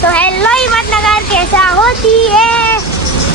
तो हेलो हिम्मतनगर कैसा होती है।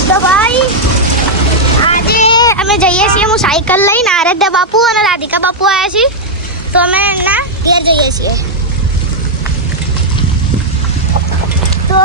तो भाई આજે અમે જઈએ છીએ, હું સાયકલ લઈને આરાધ્ય બાપુ અને રાધિકા બાપુ આવ્યા છીએ, તો અમે એમના ઘેર જઈએ છીએ. તો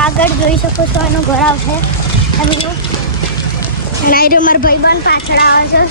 આગળ જોઈ શકો છો એનું ઘર આવશે એમનું, અને એ રહ્યો મારો ભાઈબંધ પાછળ આવે છે.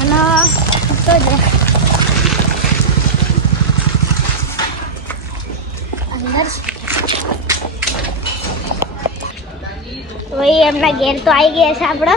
અને તો જ અંદર વહી એમના ઘેર તો આવી ગયા છે આપણે.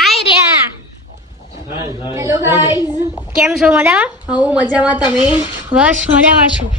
આઈ રહ્યા. હેલો ગાઈઝ, કેમ છો? મજામાં? હું મજામાં, તમે? બસ મજામાં છું.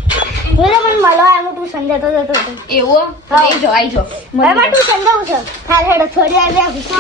બોલો, મને મળવા એમ તું સંજતો જતો હતો. એવો આવી જાઓ. એમાં તું સંજાવું છે. હાલ હેડો થોડી વાર રહ્યા પૂછો.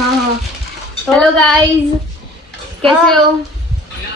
हाँ. हेलो गाइस, कैसे हो?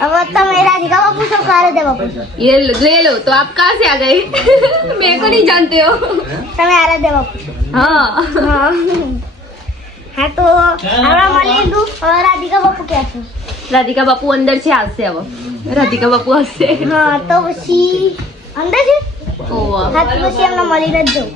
अब તમે રાધિકા બાપુ છો કારે દે બાપુ? ये ले लो. तो आप कहाँ से आ गए? मेरे को नहीं जानते हो. તમે આરાધ્ય બાપુ? हाँ. હા તો હમણાં મળી લીધું. હવે રાધિકા બાપુ ક્યાં છે? राधिका बापू अंदर से हंसते अब. राधिका बापू हंसते. હા તો પછી અંદર છે. ओह, હા તો પછી એમને મળીને જ જાઉં.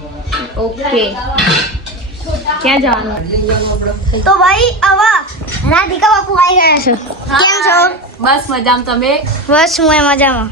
ओके. ક્યાં જવાનું? તો ભાઈ હવે રાધિકા બાપુ આવી ગયા છે. કેમ છો? બસ મજામાં, તમે? બસ હું એ મજામાં.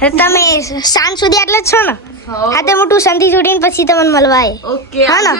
હવે તમે સાંજ સુધી એટલે જ છો ને? હા તો હું ટ્યુશનથી છૂટીને પછી તમને મળવા આવે. ઓકે. હા ને?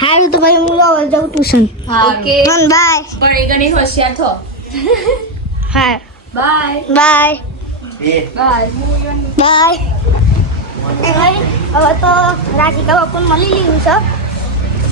હારું તો ભાઈ હું જાઉં ટ્યુશન. ઓકે. બાય. પણ એ ગણી હોશિયાર થો. હા બાય બાય બાય. બાય. ભાઈ હવે તો રાધિકા બાપુને મળી લીધું છે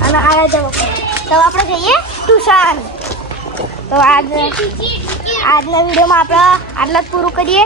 અને આરાધ્ય બાપુ, તો આપણે જઈએ ટ્યુશન. તો આજના વિડીયોમાં આપણે આટલા જ પૂરું કરીએ.